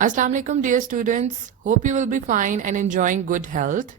Assalamu alaikum dear students. Hope you will be fine and enjoying good health.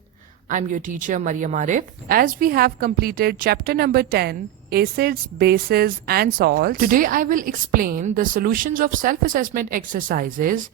I'm your teacher Maryam Arif. As we have completed chapter number 10, acids, bases and salts. Today I will explain the solutions of self-assessment exercises,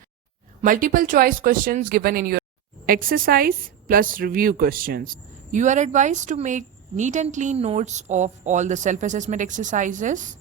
multiple choice questions given in your exercise plus review questions. You are advised to make neat and clean notes of all the self-assessment exercises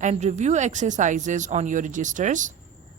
and review exercises on your registers,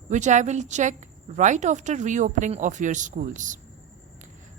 which I will check right after reopening of your schools.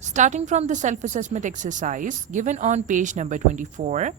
Starting from the self-assessment exercise given on page number 24,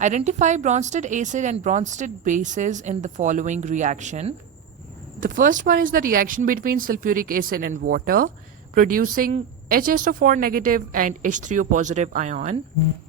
identify Bronsted acid and Bronsted bases in the following reaction. The first one is the reaction between sulfuric acid and water, producing HSO4 negative and H3O positive ion.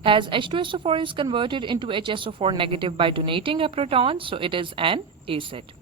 As H2SO4 is converted into HSO4 negative by donating a proton, so it is an acid.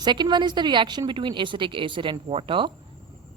Second one is the reaction between acetic acid and water.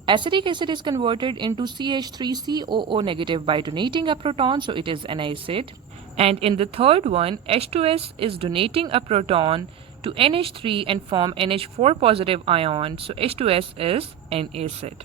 Acetic acid is converted into CH3COO negative by donating a proton, so it is an acid. And in the third one, H2S is donating a proton to NH3 and form NH4 positive ion, so H2S is an acid.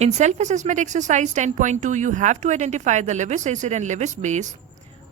In self-assessment exercise 10.2, you have to identify the Lewis acid and Lewis base.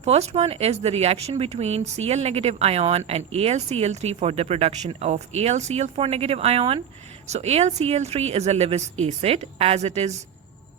First one is the reaction between Cl negative ion and AlCl3 for the production of AlCl4 negative ion. So AlCl3 is a Lewis acid as it is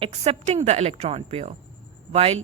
accepting the electron pair, while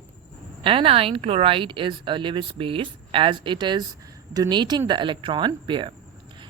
anion chloride is a Lewis base as it is donating the electron pair.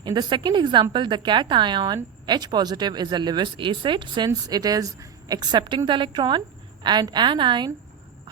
In the second example, the cation H positive is a Lewis acid since it is accepting the electron, and anion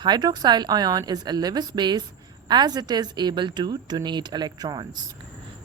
hydroxyl ion is a Lewis base as it is able to donate electrons.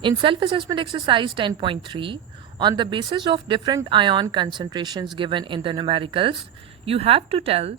In self-assessment exercise 10.3, on the basis of different ion concentrations given in the numericals, you have to tell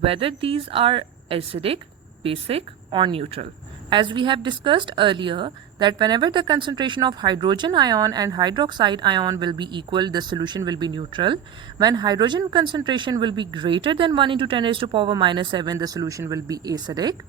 whether these are acidic, basic or neutral. As we have discussed earlier, that whenever the concentration of hydrogen ion and hydroxide ion will be equal, the solution will be neutral. When hydrogen concentration will be greater than 1 into 10 raised to power minus 7, the solution will be acidic.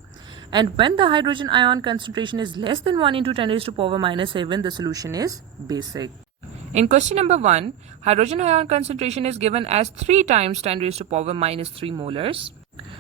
And when the hydrogen ion concentration is less than 1 into 10 raised to power minus 7, the solution is basic. In question number 1, hydrogen ion concentration is given as 3 times 10 raised to power minus 3 molars,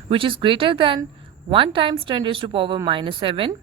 which is greater than 1 times 10 raised to power minus 7,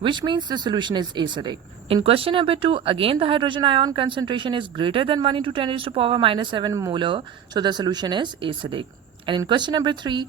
which means the solution is acidic. In question number 2, again the hydrogen ion concentration is greater than 1 into 10 raised to power minus 7 molar, so the solution is acidic. And in question number 3,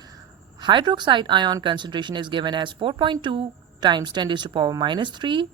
hydroxide ion concentration is given as 4.2 times 10 raised to power minus 3.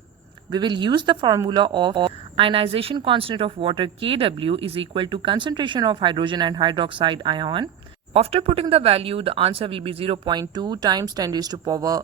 We will use the formula of ionization constant of water Kw is equal to concentration of hydrogen and hydroxide ion. After putting the value, the answer will be 0.2 times 10 raised to power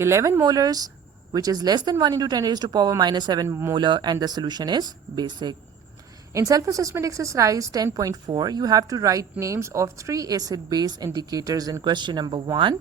11 molars, which is less than 1 into 10 raised to power minus 7 molar, and the solution is basic. In self-assessment exercise 10.4, you have to write names of 3 acid-base indicators in question number 1.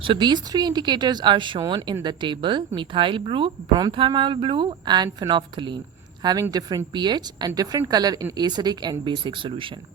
So these 3 indicators are shown in the table: methyl blue, bromethymol blue and phenolphthalein, having different pH and different color in acidic and basic solution.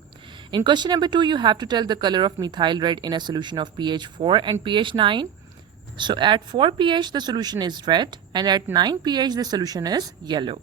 In question number 2, you have to tell the color of methyl red in a solution of pH 4 and pH 9. So at 4 pH the solution is red and at 9 pH the solution is yellow.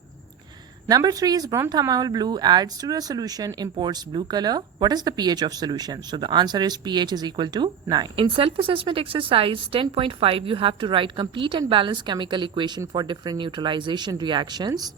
Number 3 is bromethymol blue adds to the solution imports blue color. What is the pH of solution? So the answer is pH is equal to 9. In self-assessment exercise 10.5, you have to write complete and balanced chemical equation for different neutralization reactions.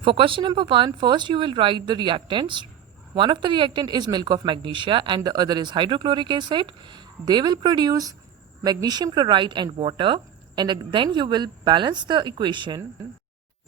For question number 1, first you will write the reactants. One of the reactant is milk of magnesia and the other is hydrochloric acid. They will produce magnesium chloride and water, and then you will balance the equation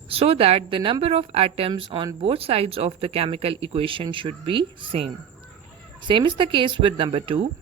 so that the number of atoms on both sides of the chemical equation should be same. Same is the case with number 2.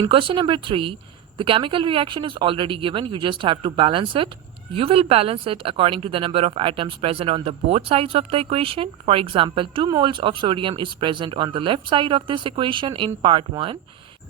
In question number 3, the chemical reaction is already given, you just have to balance it. You will balance it according to the number of atoms present on the both sides of the equation. For example, 2 moles of sodium is present on the left side of this equation in part 1,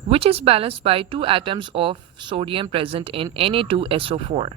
which is balanced by 2 atoms of sodium present in Na2SO4.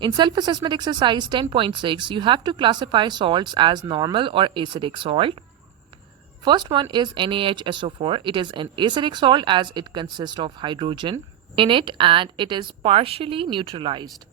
In self-assessment exercise 10.6, you have to classify salts as normal or acidic salt. First one is NaHSO4. It is an acidic salt as it consists of hydrogen in it and it is partially neutralized.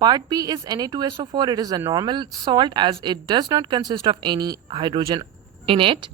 Part B is Na2SO4. It is a normal salt as it does not consist of any hydrogen in it.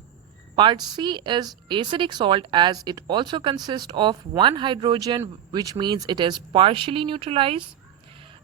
Part C is acidic salt as it also consists of one hydrogen, which means it is partially neutralized.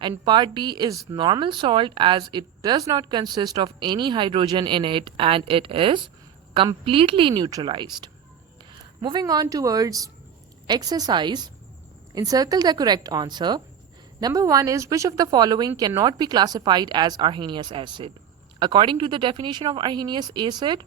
And part D is normal salt as it does not consist of any hydrogen in it and it is completely neutralized. Moving on towards exercise, encircle the correct answer. Number 1 is, which of the following cannot be classified as Arrhenius acid? According to the definition of Arrhenius acid,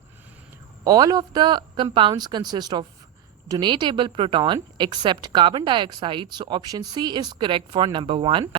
all of the compounds consist of donatable proton except carbon dioxide, so option C is correct for number 1.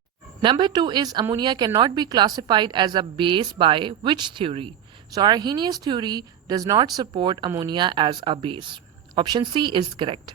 Number 2 is, ammonia cannot be classified as a base by which theory? So Arrhenius theory does not support ammonia as a base. Option C is correct.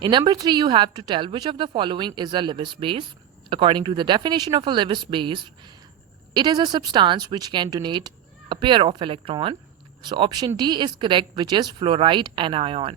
In number 3, you have to tell which of the following is a Lewis base. According to the definition of a Lewis base, it is a substance which can donate a pair of electrons. So option D is correct, which is fluoride anion,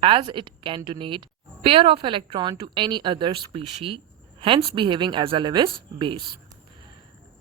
as it can donate pair of electron to any other species, hence behaving as a Lewis base.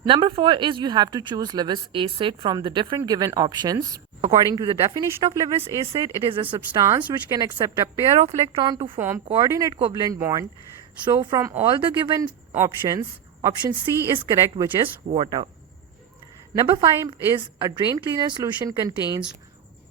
Number 4 is, you have to choose Lewis acid from the different given options. According to the definition of Lewis acid, it is a substance which can accept a pair of electrons to form coordinate covalent bond. So from all the given options, option C is correct, which is water. Number 5 is, a drain cleaner solution contains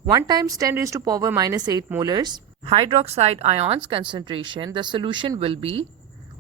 1 times 10 raised to power minus 8 molars hydroxide ions concentration. The solution will be,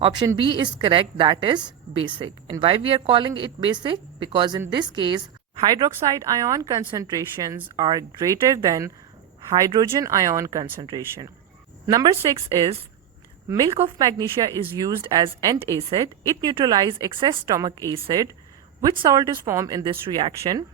option B is correct, that is basic. And why we are calling it basic? Because in this case, hydroxide ion concentrations are greater than hydrogen ion concentration. Number 6 is, milk of magnesia is used as antacid. It neutralizes excess stomach acid. Which salt is formed in this reaction?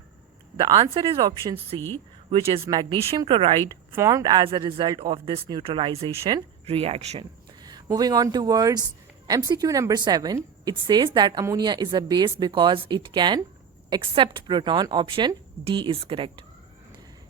The answer is option C, which is magnesium chloride, formed as a result of this neutralization reaction. Moving on towards MCQ number 7, it says that ammonia is a base because it can accept proton. Option D is correct.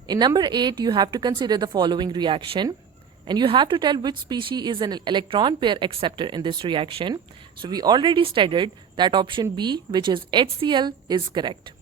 In number 8, you have to consider the following reaction and you have to tell which species is an electron pair acceptor in this reaction. So we already studied that option B, which is HCl, is correct.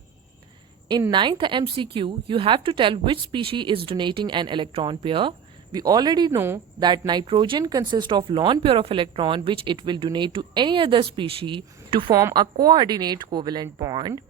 In 9th MCQ, you have to tell which species is donating an electron pair. We already know that nitrogen consists of lone pair of electron which it will donate to any other species to form a coordinate covalent bond.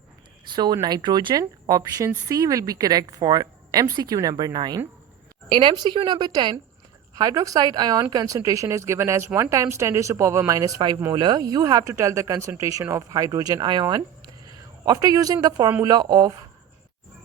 So nitrogen, option C will be correct for MCQ number 9. In MCQ number 10, hydroxide ion concentration is given as 1 times 10 raised to power minus 5 molar. You have to tell the concentration of hydrogen ion. After using the formula of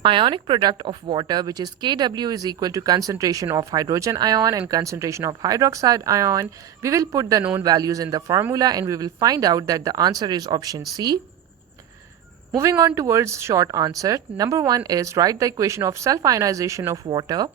ionic product of water, which is Kw is equal to concentration of hydrogen ion and concentration of hydroxide ion, we will put the known values in the formula and we will find out that the answer is option C. Moving on towards short answer, number 1 is, write the equation of self-ionization of water.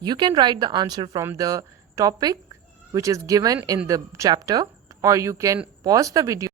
You can write the answer from the topic which is given in the chapter, or you can pause the video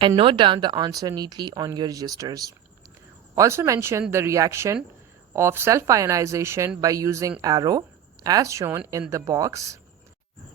and note down the answer neatly on your registers. Also mention the reaction of self-ionization by using arrow as shown in the box.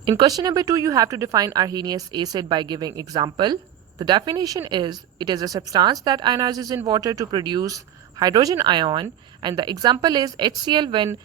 In question number 2, you have to define Arrhenius acid by giving example. The definition is, it is a substance that ionizes in water to produce hydrogen ion, and the example is HCl. When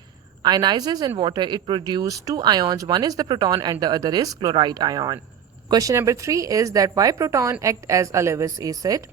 ionizes in water, it produces 2 ions. One is the proton and the other is chloride ion. Question number 3 is that why proton act as a Lewis acid?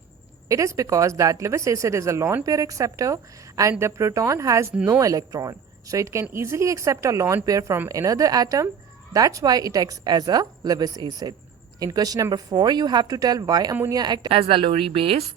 It is because that Lewis acid is a lone pair acceptor and the proton has no electron. So it can easily accept a lone pair from another atom. That's why it acts as a Lewis acid. In question number 4, you have to tell why ammonia acts as a Lowry base.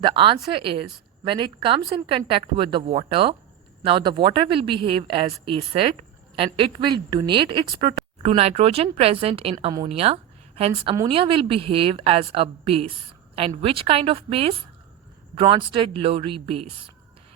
The answer is, when it comes in contact with the water, now the water will behave as acid and it will donate its proton to nitrogen present in ammonia. Hence ammonia will behave as a base. And which kind of base? Bronsted-Lowry base.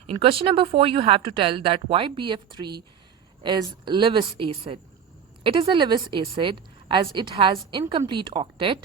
In question number 4, you have to tell that why BF3 is Lewis acid. It is a Lewis acid as it has incomplete octet.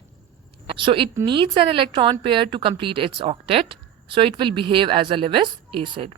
So it needs an electron pair to complete its octet. So it will behave as a Lewis acid.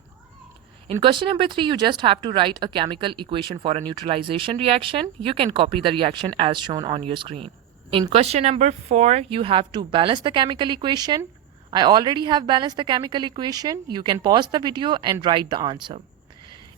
In question number 3, you just have to write a chemical equation for a neutralization reaction. You can copy the reaction as shown on your screen. In question number 4, you have to balance the chemical equation. I already have balanced the chemical equation. You can pause the video and write the answer.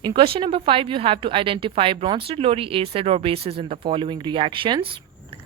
In question number 5, you have to identify Bronsted-Lowry acid or bases in the following reactions.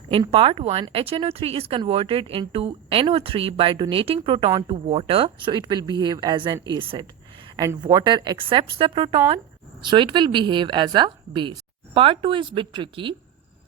In part 1, HNO3 is converted into NO3 by donating proton to water, so it will behave as an acid. And water accepts the proton, so it will behave as a base. Part 2 is a bit tricky,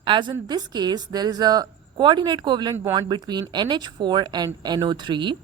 as in this case there is a coordinate covalent bond between NH4 and NO3,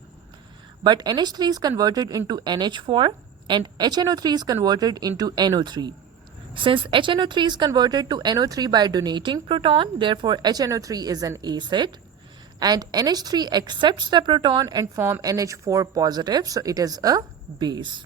but NH3 is converted into NH4 and HNO3 is converted into NO3. Since HNO3 is converted to NO3 by donating proton, therefore HNO3 is an acid, and NH3 accepts the proton and form NH4 positive, so it is a base.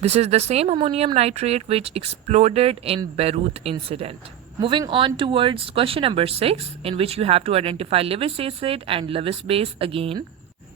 This is the same ammonium nitrate which exploded in Beirut incident. Moving on towards question number 6, in which you have to identify Lewis acid and Lewis base again.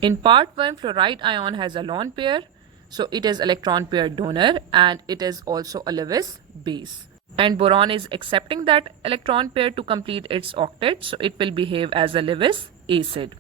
In part 1, fluoride ion has a lone pair, so it is electron pair donor and it is also a Lewis base. And boron is accepting that electron pair to complete its octet, so it will behave as a Lewis acid.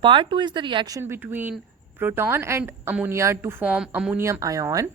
Part 2 is the reaction between proton and ammonia to form ammonium ion.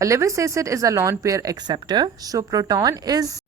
A Lewis acid is a lone pair acceptor, so proton is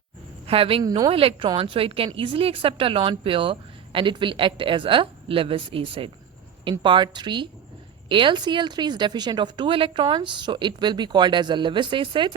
having no electron, so it can easily accept a lone pair and it will act as a Lewis acid. In part 3, AlCl3 is deficient of 2 electrons, so it will be called as a Lewis acid,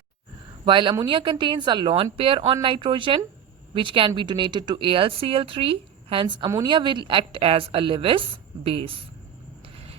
while ammonia contains a lone pair on nitrogen which can be donated to AlCl3, hence ammonia will act as a Lewis base.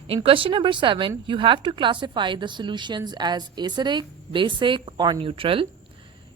In question number 7, you have to classify the solutions as acidic, basic or neutral.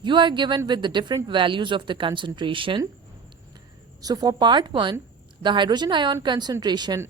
You are given with the different values of the concentration. So for part 1, the hydrogen ion concentration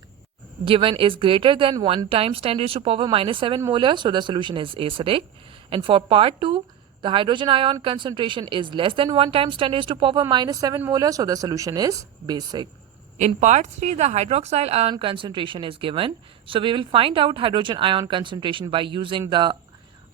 given is greater than 1 times 10 raised to power minus 7 molar, so the solution is acidic. And for part 2, the hydrogen ion concentration is less than 1 times 10 raised to power minus 7 molar, so the solution is basic. In part 3, the hydroxyl ion concentration is given, so we will find out hydrogen ion concentration by using the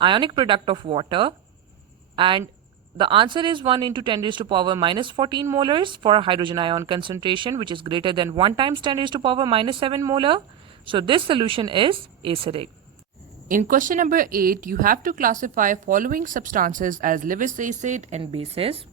ionic product of water, and the answer is 1 into 10 raised to power minus 14 molars for a hydrogen ion concentration which is greater than 1 times 10 raised to power minus 7 molar. So this solution is acidic. In question number 8, you have to classify following substances as Lewis acid and bases.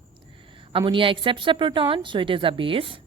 Ammonia accepts a proton, so it is a base.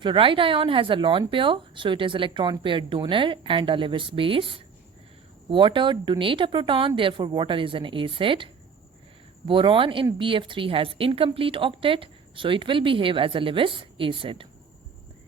Fluoride ion has a lone pair, so it is electron pair donor and a Lewis base. Water donate a proton, therefore water is an acid. Boron in BF3 has incomplete octet, so it will behave as a Lewis acid.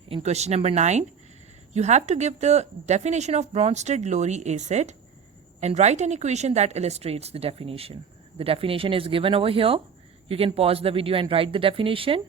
In question number 9, you have to give the definition of Bronsted-Lowry acid and write an equation that illustrates the definition. The definition is given over here. You can pause the video and write the definition.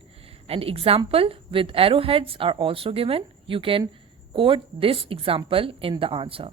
An example with arrowheads are also given. You can quote this example in the answer.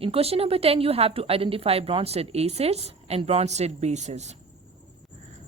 In question number 10, you have to identify Bronsted acids and Bronsted bases.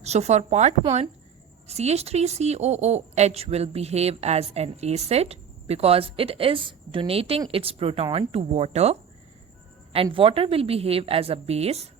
So for part 1, CH3COOH will behave as an acid because it is donating its proton to water, and water will behave as a base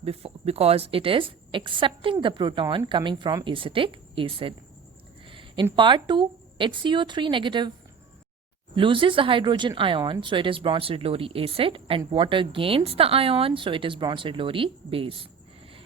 because it is accepting the proton coming from acetic acid. In part 2, HCO3 negative loses a hydrogen ion, so it is Bronsted-Lowry acid, and water gains the ion, so it is Bronsted-Lowry base.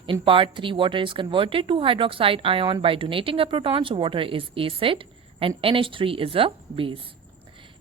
In part 3, water is converted to hydroxide ion by donating a proton, so water is acid and NH3 is a base.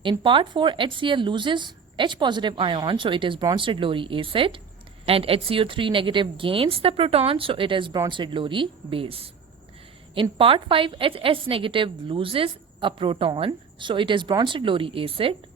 In part 4, HCl loses H positive ion, so it is Bronsted-Lowry acid, and HCO3 negative gains the proton, so it is Bronsted-Lowry base. In part 5, HS negative loses a proton, so it is Bronsted-Lowry acid,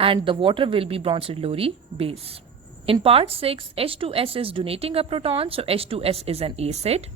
and the water will be Bronsted-Lowry base. In part 6, H2S is donating a proton, so H2S is an acid.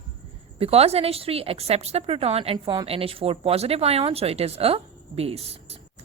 Because NH3 accepts the proton and form NH4 positive ion, so it is a base.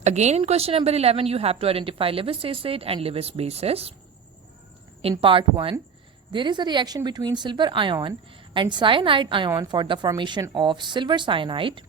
Again in question number 11, you have to identify Lewis acid and Lewis bases. In part 1, there is a reaction between silver ion and cyanide ion for the formation of silver cyanide.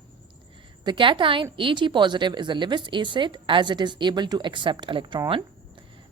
The cation Ag positive is a Lewis acid as it is able to accept electron,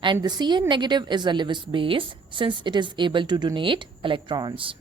and the Cn negative is a Lewis base since it is able to donate electrons.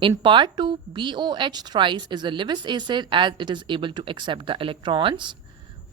In part 2, BOH thrice is a Lewis acid as it is able to accept the electrons,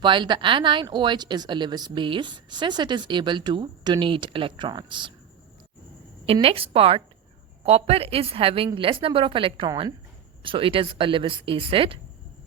while the anion OH is a Lewis base since it is able to donate electrons. In next part, copper is having less number of electron, so it is a Lewis acid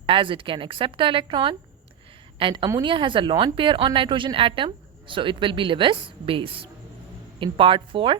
as it can accept the electron, and ammonia has a lone pair on nitrogen atom, so it will be Lewis base. In part 4,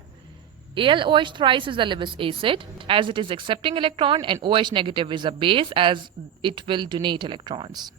AlOH thrice is a Lewis acid as it is accepting electron, and OH negative is a base as it will donate electrons.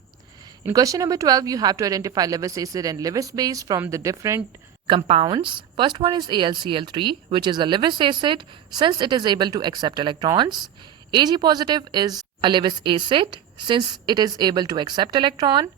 In question number 12, you have to identify Lewis acid and Lewis base from the different compounds. First one is AlCl3, which is a Lewis acid since it is able to accept electrons. Ag positive is a Lewis acid since it is able to accept electron.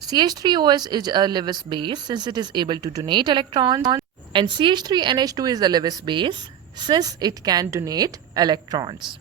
CH3OS is a Lewis base since it is able to donate electrons. And CH3NH2 is a Lewis base since it can donate electrons.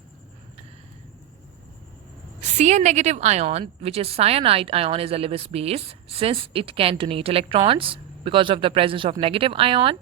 Cn negative ion, which is cyanide ion, is a Lewis base since it can donate electrons because of the presence of negative ion.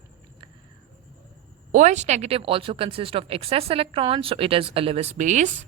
OH negative also consists of excess electrons, so it is a Lewis base.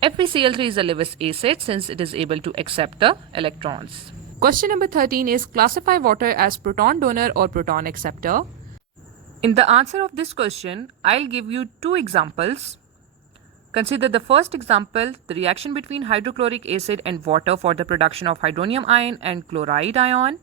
FeCl3 is a Lewis acid since it is able to accept the electrons. Question number 13 is classify water as proton donor or proton acceptor. In the answer of this question, I'll give you two examples. Consider the first example, the reaction between hydrochloric acid and water for the production of hydronium ion and chloride ion.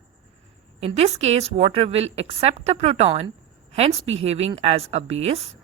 In this case, water will accept the proton, hence behaving as a base.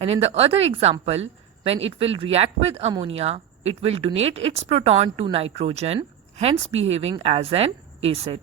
And in the other example, when it will react with ammonia, it will donate its proton to nitrogen, hence behaving as an acid.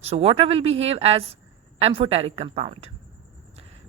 So water will behave as amphoteric compound.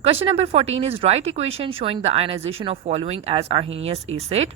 Question number 14 is write equation showing the ionization of following as Arrhenius acid.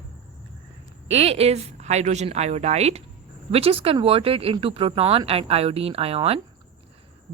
A is hydrogen iodide, which is converted into proton and iodine ion.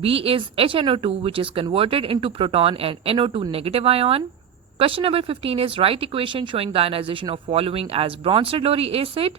B is HNO2, which is converted into proton and NO2 negative ion. Question number 15 is write equation showing the ionization of following as Bronsted-Lowry acid.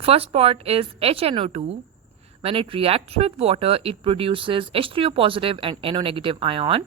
First part is HNO2. When it reacts with water, it produces H3O positive and NO negative ion.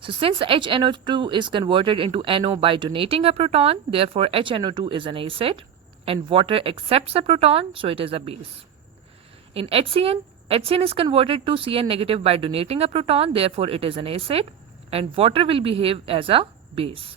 So since HNO2 is converted into NO by donating a proton, therefore HNO2 is an acid, and water accepts a proton, so it is a base. In HCN, HCN is converted to Cn negative by donating a proton, therefore it is an acid, and water will behave as a base.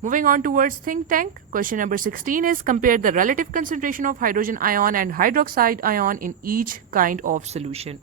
Moving on towards think tank, question number 16 is compare the relative concentration of hydrogen ion and hydroxide ion in each kind of solution.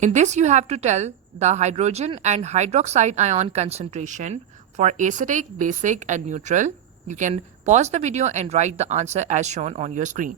In this you have to tell the hydrogen and hydroxide ion concentration for acidic, basic and neutral. You can pause the video and write the answer as shown on your screen.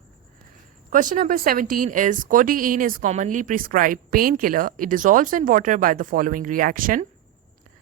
Question number 17 is codeine is commonly prescribed painkiller. It dissolves in water by the following reaction.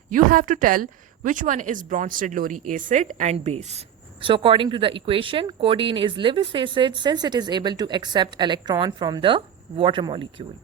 You have to tell which one is Bronsted-Lowry acid and base. So according to the equation, codeine is Lewis acid since it is able to accept electron from the water molecule.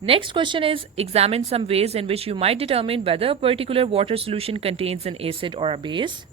Next question is examine some ways in which you might determine whether a particular water solution contains an acid or a base.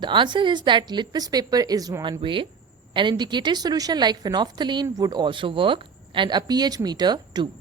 The answer is that litmus paper is one way. An indicator solution like phenolphthalein would also work, and a pH meter too.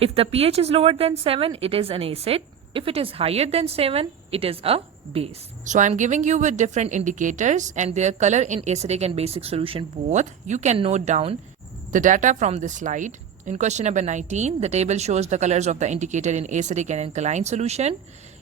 If the pH is lower than 7, it is an acid. If it is higher than 7, it is a base. So I am giving you with different indicators and their color in acidic and basic solution both. You can note down the data from this slide. In question number 19, the table shows the colors of the indicator in acidic and alkaline solution.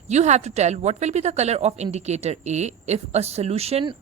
You have to tell what will be the color of indicator A if a solution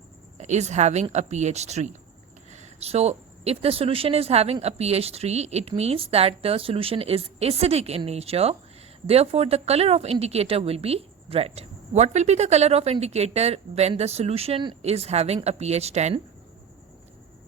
is having a pH 3. So if the solution is having a pH 3, it means that the solution is acidic in nature. Therefore, the color of indicator will be red. What will be the color of indicator when the solution is having a pH 10?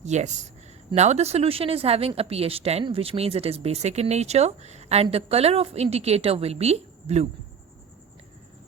Yes. Now the solution is having a pH 10, which means it is basic in nature, and the color of indicator will be blue.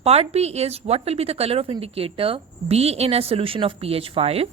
Part B is what will be the color of indicator B in a solution of pH 5.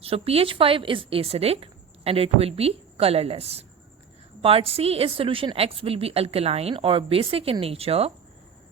So pH 5 is acidic and it will be colorless. Part C is solution X will be alkaline or basic in nature.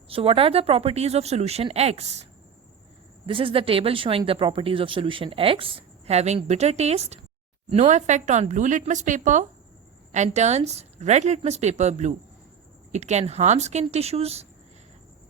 So what are the properties of solution X? This is the table showing the properties of solution X, having bitter taste, no effect on blue litmus paper, and turns red litmus paper blue. It can harm skin tissues,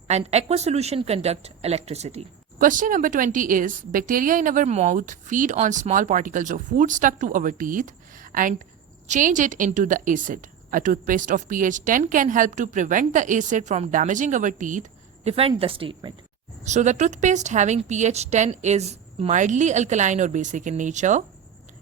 and aqueous solution conduct electricity. Question number 20 is bacteria in our mouth feed on small particles of food stuck to our teeth and change it into the acid. A toothpaste of pH 10 can help to prevent the acid from damaging our teeth. Defend the statement. So the toothpaste having pH 10 is mildly alkaline or basic in nature.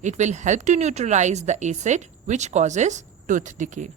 It will help to neutralize the acid which causes tooth decay.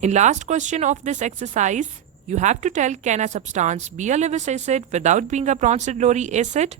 In last question of this exercise, you have to tell, can a substance be a Lewis acid without being a Bronsted-Lowry acid?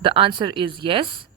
The answer is yes,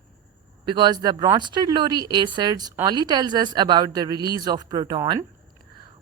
because the Bronsted-Lowry acids only tells us about the release of proton,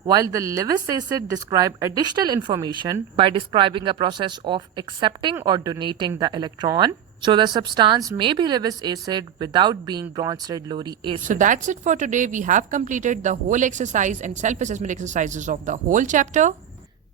while the Lewis acid describe additional information by describing a process of accepting or donating the electron. So the substance may be Lewis acid without being Bronsted-Lowry acid. So that's it for today. We have completed the whole exercise and self-assessment exercises of the whole chapter.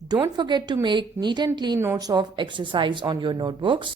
Don't forget to make neat and clean notes of exercise on your notebooks.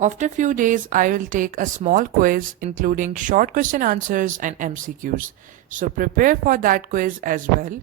After few days, I will take a small quiz including short question answers and MCQs. So prepare for that quiz as well.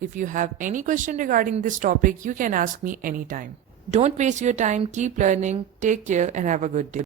If you have any question regarding this topic, you can ask me anytime. Don't waste your time, keep learning, take care and have a good day.